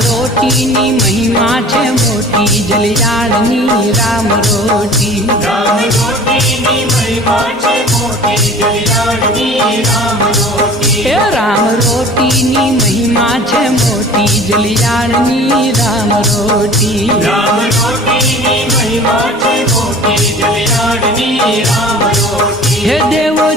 રોટીની મહિમા છે મોટી જલિયાણની રામ રોટી રોટીની મહિમા છે મોટી જલિયાણની રામ રોટી હે રામ રોટીની મહિમા છે મોટી જલિયાણની રામ રોટી રોટીની મહિમા છે મોટી જલિયાણની રામ રોટી હે દેવો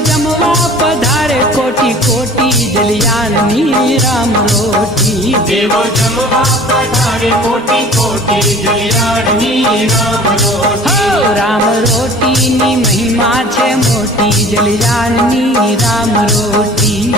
જમવા પધારે કોટી કોટી જલિયાણની રામ રોટી દેવો જમવા પધારે કોટી કોટી જલિયાણની રામ રોટી હો રામ રોટીની મહિમા છે મોટી જલિયાણની રામ રોટી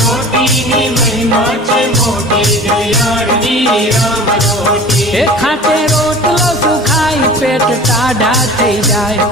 રોટીની મહિમા છે મોટી જલિયાણની રામ રોટી હે ખાતે રોટલો સુખાય પેટ ટાઢા થઈ જાય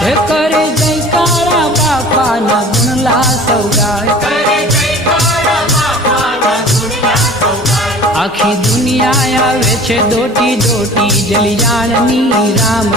હે કરે જયકારા બાપાના ગુણલા સૌગાય આખી દુનિયા આવે છે દોટી દોટી જલિયાણની રામ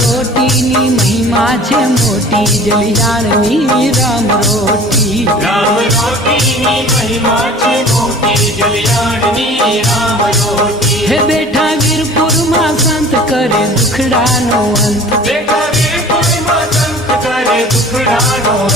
રોટીની મહિમા છે મોટી જલિયાણની રામ રોટી રોટીની મહિમા છે મોટી જલિયાણની રામ રોટી હે બેઠા વીરપુરમાં સંત કરે દુખડાનો અંત બેઠા વીરપુરમાં સંત કરે દુખડાનો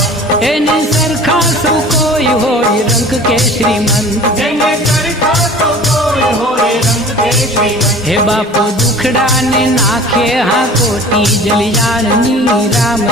એને સરખા સૌ કોઈ હોય રંગ કે શ્રીમંત એને સરખા તો કોઈ હોય રંગ કે શ્રીમંત હે બાપો દુખડાને નાખે હા કોટી જલિયાણની રામ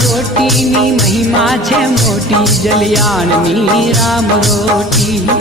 રોટીની મહિમા છે મોટી જલિયાણની રામ રોટીની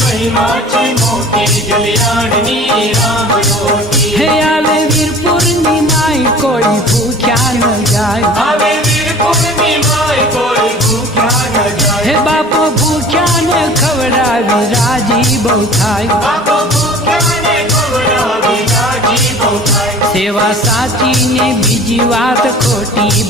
મહિમા છે મોટી જલિયાણની રામ રોટી હે આવે વીરપુરની માય કોઈ ભૂખ્યા ન જાય આવે વીરપુરની માય કોઈ ભૂખ્યા ન જાય હે બાપો ભૂખ્યા ને ખવડાવી રાજી બહુ થાય બાપો ભૂખ્યાને ખવડાવી રાજી બહુ થાય સેવા સાચી ને બીજી વાત ખોટી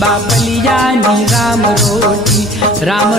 બાપલિયાની રામ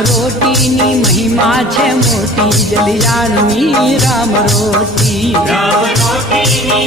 રોટીની મહિમા છે મોટી જલિયાણની રામ રોટીની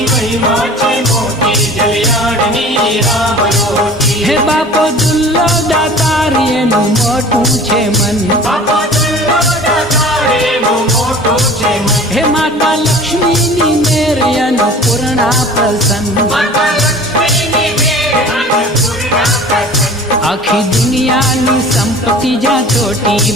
મહિમા છે મોટી જલિયાણની રામ રોટી હે બાપો દુલ્લો દાતાર એનું મોટું છે મન બાપો દુલ્લો દાતાર એનું મોટું છે મન હે માતા લક્ષ્મીની મેર અન્નપૂર્ણા પ્રસન્ન માતા લક્ષ્મીની મેર અન્નપૂર્ણા પ્રસન્ન આખી દુનિયાની સંપત્તિ જ્યાં છોટી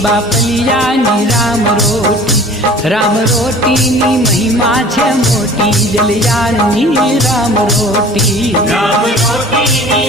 બાપલિયાની રામ રોટીની મહિમા છે મોટી જલિયાણની રામ રોટીની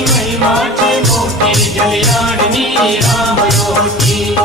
મહિમા છે મોટી જલિયાણની રામ રોટી